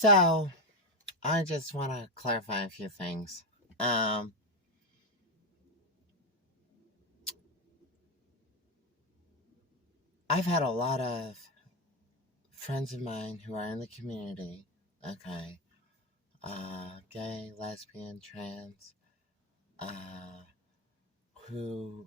So, I just want to clarify a few things. Um, I've had a lot of friends of mine who are in the community, okay, gay, lesbian, trans, uh, who,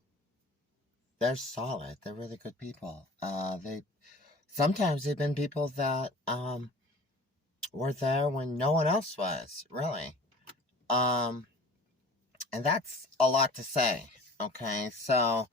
they're solid, they're really good people. Sometimes they've been people that, were there when no one else was, really. Um, and that's a lot to say, okay, so,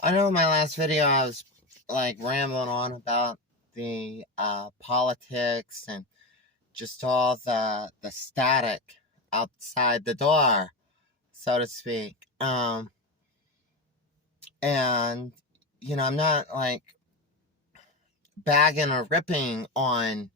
I know in my last video I was like rambling on about the politics and just all the static outside the door, so to speak. And I'm not like bagging or ripping on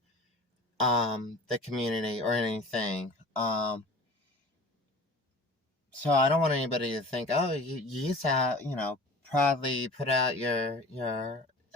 the community or anything. So I don't want anybody to think, oh, you used to have, proudly put out your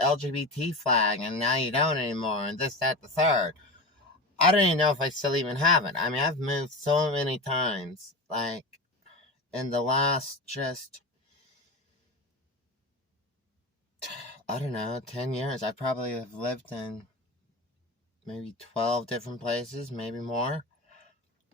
LGBT flag and now you don't anymore, and this, that, the third. I don't even know if I still even have it. I mean, I've moved so many times. Like, in the last just, I don't know, 10 years, I probably have lived in maybe 12 different places, maybe more.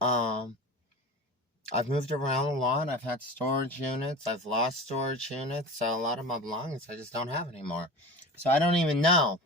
I've moved around a lot. I've had storage units. I've lost storage units. So a lot of my belongings I just don't have anymore. So I don't even know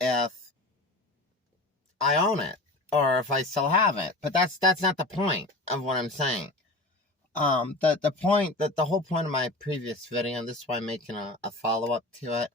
if I own it or if I still have it. But that's not the point of what I'm saying. The point that the whole point of my previous video, and this is why I'm making a follow-up to it,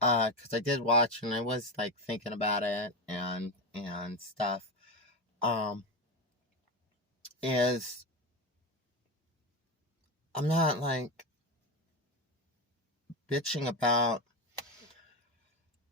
because I did watch and I was like thinking about it and stuff, is I'm not like bitching about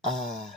the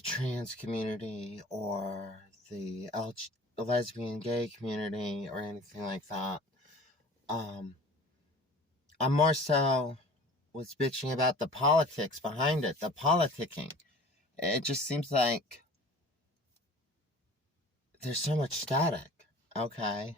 trans community or the lesbian gay community or anything like that. I'm more so was bitching about the politics behind it, the politicking. It just seems like there's so much static, okay?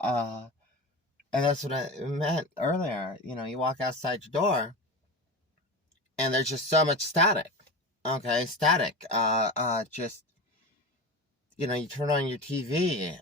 And that's what I meant earlier. You walk outside your door and there's just so much static, okay? Static. Just, you turn on your TV,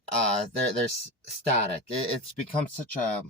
there's static. It's become such a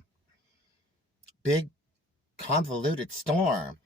big, convoluted storm.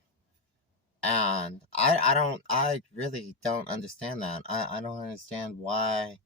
And I really don't understand that. I don't understand why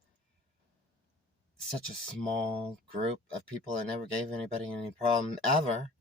such a small group of people that never gave anybody any problem ever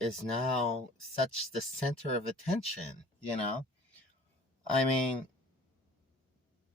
is now such the center of attention. I mean,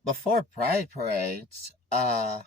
before Pride parades, it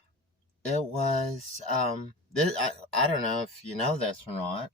was, I don't know if you know this or not,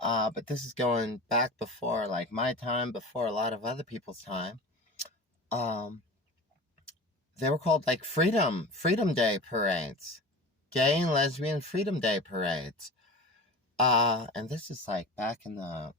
but this is going back before, like, my time, before a lot of other people's time. They were called, like, Freedom Day parades. Gay and lesbian Freedom Day parades. And this is, like, back in the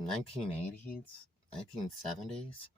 1980s, 1970s.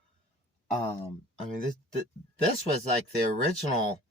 I mean, this was, like, the original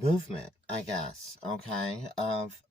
movement, I guess, okay, of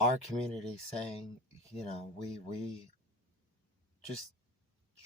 our community saying, we just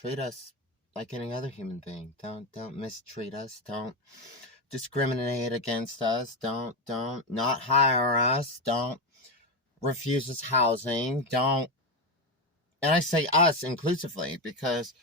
treat us like any other human being. Don't mistreat us. Don't discriminate against us. Don't not hire us. Don't refuse us housing. Don't, and I say us inclusively because,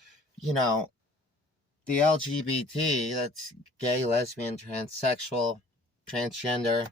the LGBT, that's gay, lesbian, transsexual, transgender,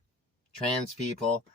trans people,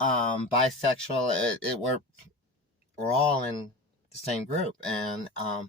bisexual, we're all in the same group. And I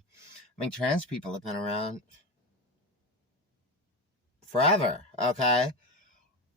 mean, trans people have been around forever, okay?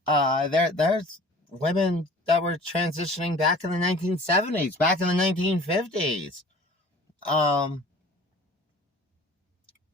There's women that were transitioning back in the 1970s, back in the 1950s.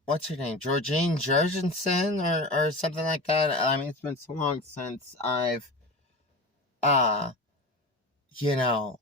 What's her name? Georgine Jurgensen or something like that. I mean, it's been so long since I've, you know,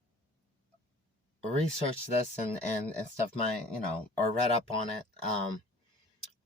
researched this and stuff, or read up on it.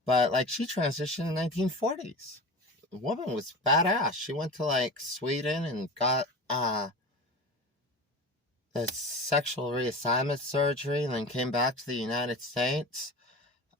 But like she transitioned in the 1940s. The woman was badass. She went to like Sweden and got the sexual reassignment surgery, and then came back to the United States.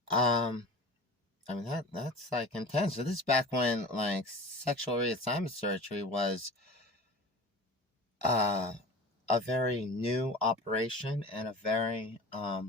Um, I mean that's like intense. So this is back when like sexual reassignment surgery was uh a very new operation and a very how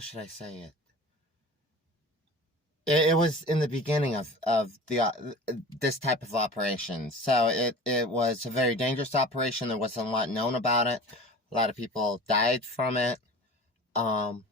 should I say it? It was in the beginning of the this type of operation. So it was a very dangerous operation. There wasn't a lot known about it. A lot of people died from it. Um,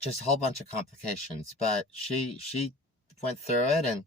just a whole bunch of complications. But she went through it and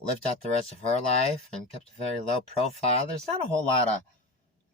lived out the rest of her life and kept a very low profile. There's not a whole lot of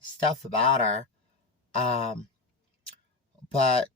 stuff about her. Um, but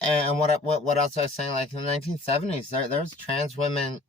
and what else I was saying, like in the 1970s, there was trans women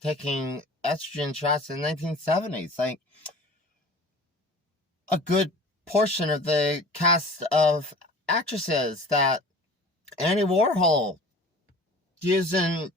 taking estrogen shots in the 1970s. Like a good portion of the cast of actresses that Annie Warhol used in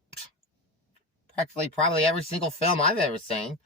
practically probably every single film I've ever seen,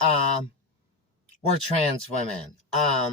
were trans women. I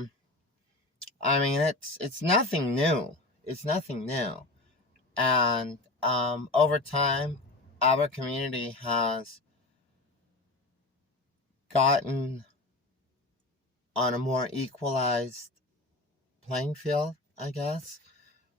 mean, it's nothing new. It's nothing new. And over time, our community has gotten on a more equalized playing field, I guess,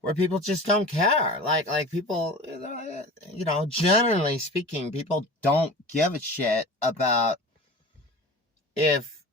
where people just don't care. Like people, generally speaking, people don't give a shit about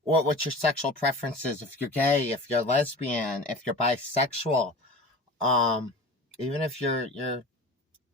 what your sexual preference is, if you're gay, if you're lesbian, if you're bisexual, even if you're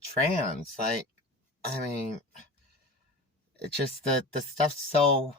trans. Like, I mean, it's just the stuff's so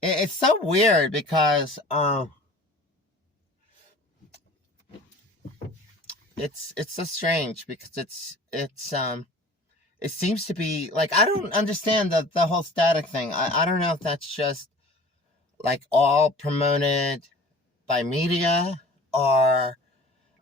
it's so weird because it's so strange because it seems to be like, I don't understand the whole static thing. I don't know if that's just like all promoted by media, or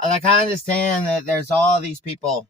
like, I understand that there's all these people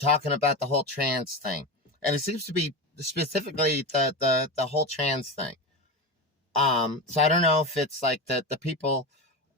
talking about the whole trans thing, and it seems to be specifically the whole trans thing. So I don't know if it's like the people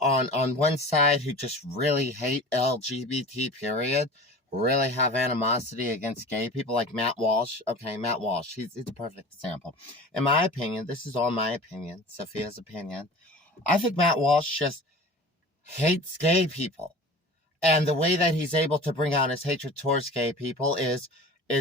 on one side who just really hate LGBT period, really have animosity against gay people, like Matt Walsh. Okay, Matt Walsh, he's a perfect example. In my opinion, this is all my opinion, Sophia's opinion, I think Matt Walsh just hates gay people. And the way that he's able to bring out his hatred towards gay people is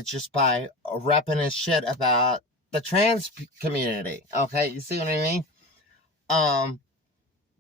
just by repping his shit about the trans community. Okay, you see what I mean?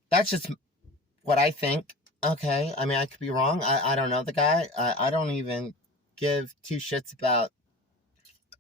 That's just what I think. Okay, I mean, I could be wrong. I don't know the guy. I don't even give two shits about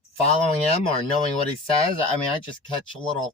following him or knowing what he says. I mean, I just catch a little,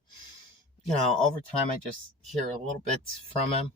over time I just hear a little bits from him.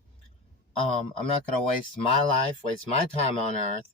I'm not going to waste my time on earth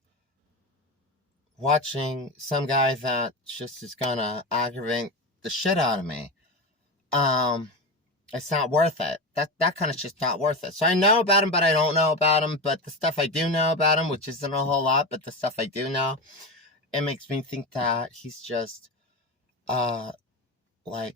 watching some guy that just is going to aggravate the shit out of me. It's not worth it. That kind of just not worth it. So I know about him, but I don't know about him. But the stuff I do know about him, which isn't a whole lot, but the stuff I do know, it makes me think that he's just, like,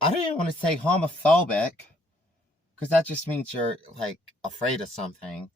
I don't even want to say homophobic, because that just means you're, like, afraid of something.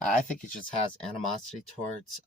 I think he just has animosity towards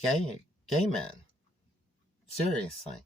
gay men. Seriously.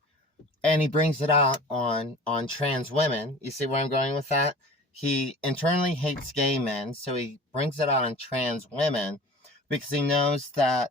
And he brings it out on trans women. You see where I'm going with that? He internally hates gay men, so he brings it out on trans women because he knows that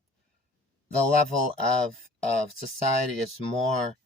the level of society is more,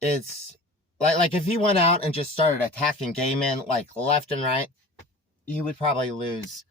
it's like if he went out and just started attacking gay men like left and right, he would probably lose.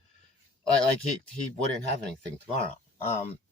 Like he wouldn't have anything tomorrow.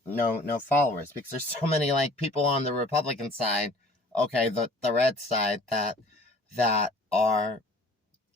No followers, because there's so many like people on the Republican side, okay, the red side, that are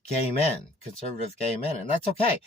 gay men, conservative gay men, and that's okay.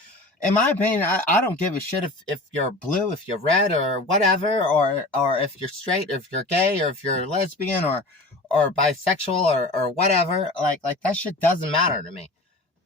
In my opinion, I don't give a shit if you're blue, if you're red, or whatever, or if you're straight, or if you're gay, or if you're lesbian, or bisexual, or whatever. Like that shit doesn't matter to me.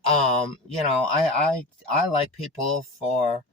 I like people for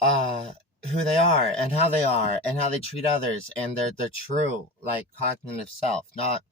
uh who they are and how they are and how they treat others and their true like cognitive self, not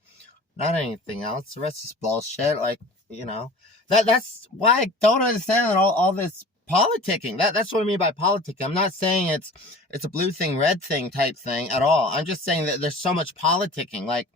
anything else. The rest is bullshit. Like, you know, that's why I don't understand all this politicking. That's what I mean by politicking. I'm not saying it's a blue thing, red thing type thing at all. I'm just saying that there's so much politicking. Like,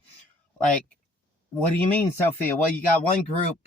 what do you mean, Sophia? Well, you got one group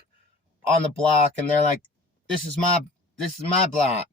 on the block, and they're like, this is my block,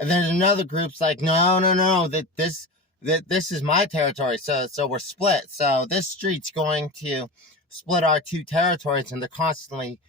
and then another group's like, no, that this is my territory. So we're split. So this street's going to split our two territories, and they're constantly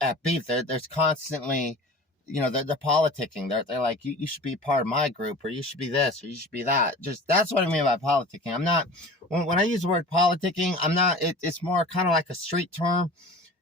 at beef. There's constantly, they're politicking. They're like, you should be part of my group, or you should be this, or you should be that. Just that's what I mean by politicking. I'm not when I use the word politicking, I'm not. It's more kind of like a street term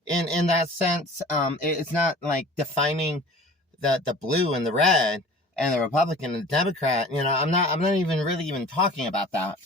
in that sense. It's not like defining the blue and the red and the Republican and the Democrat. I'm not even really even talking about that,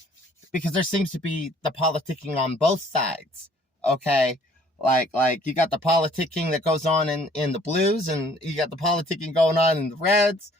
because there seems to be the politicking on both sides. Okay, like you got the politicking that goes on in the blues, and you got the politicking going on in the reds,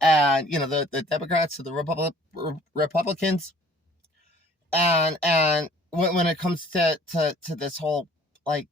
and the Democrats or the Republicans, and when it comes to this whole like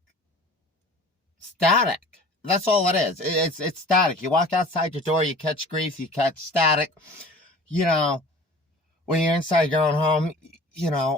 static. That's all it is. It's static. You walk outside your door, you catch grief, you catch static. When you're inside your own home,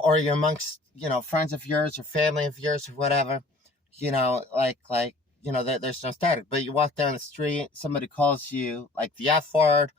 or you're amongst, friends of yours or family of yours or whatever, there's no static. But you walk down the street, somebody calls you like the F word,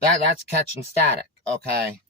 that's catching static, okay?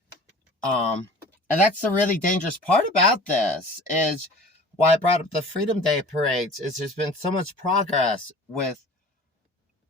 And that's the really dangerous part about this, is why I brought up the Freedom Day parades, is there's been so much progress with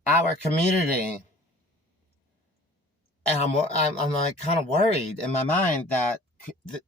our community, and I'm like kind of worried in my mind that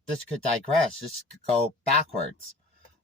this could digress, this could go backwards.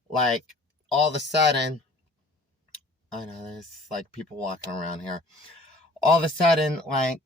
Like, all of a sudden, I know there's like people walking around here. All of a sudden, like,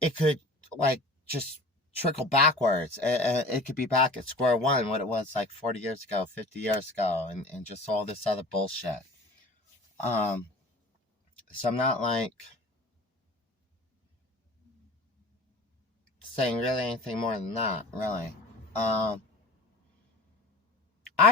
it could like just trickle backwards. It could be back at square one, what it was like 40 years ago, 50 years ago, and just all this other bullshit. So I'm not like saying really anything more than that, really. I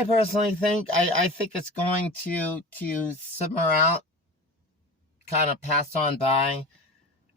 personally think I think it's going to simmer out, kind of pass on by,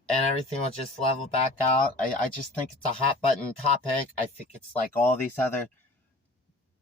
and everything will just level back out. I just think it's a hot button topic. I think it's like all these other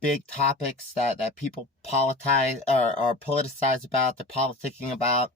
big topics that people politicize or politicize about, they're politicking about.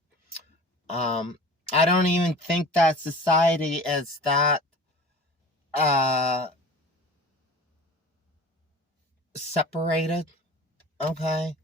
I don't even think that society is that separated. Okay.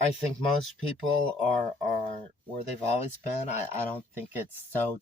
I think most people are where they've always been. I don't think it's so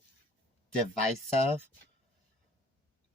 divisive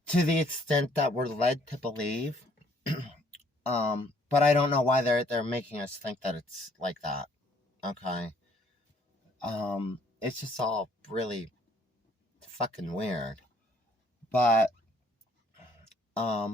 to the extent that we're led to believe. But I don't know why they're making us think that it's like that. Okay. It's just all really fucking weird. But I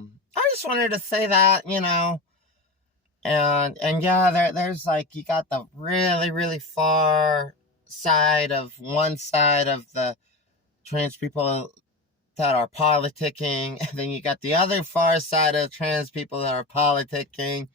just wanted to say that, and yeah, there's like, you got the really, really far side of one side of the trans people that are politicking, and then you got the other far side of trans people that are politicking.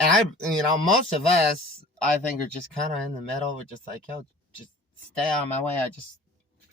And most of us, I think, are just kind of in the middle. We're just like, yo, just stay out of my way. I just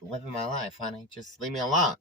living my life, honey. Just leave me alone.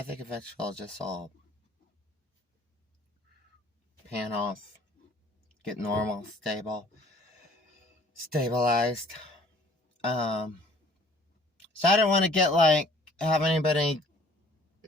I think eventually I'll just all pan off, get normal, stabilized. So I don't want to have anybody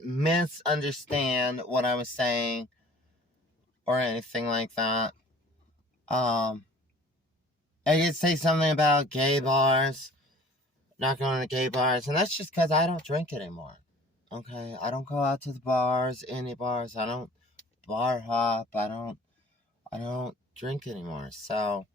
misunderstand what I was saying or anything like that. I did say something about gay bars, not going to gay bars, and that's just because I don't drink anymore. Okay, I don't go out to the bars, any bars. I don't bar hop. I don't drink anymore. So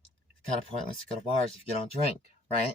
it's kind of pointless to go to bars if you don't drink, right?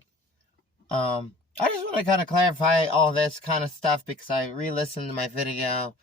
I just want to kind of clarify all this kind of stuff, because I re-listened to my video,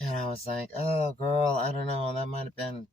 And I was like, oh, girl, I don't know. That might have been,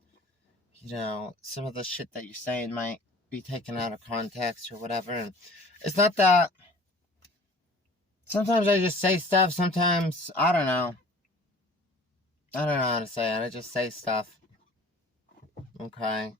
some of the shit that you're saying might be taken out of context or whatever. And it's not that. Sometimes I just say stuff. Sometimes, I don't know. I don't know how to say it. I just say stuff. Okay.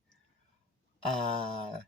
Uh,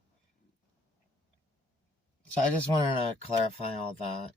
so I just wanted to clarify all that,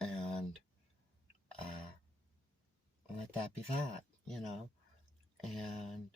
and let that be that, and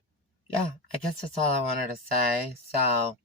yeah, I guess that's all I wanted to say. So,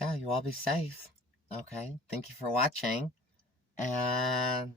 yeah, you all be safe. Okay. Thank you for watching, and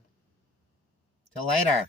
till later.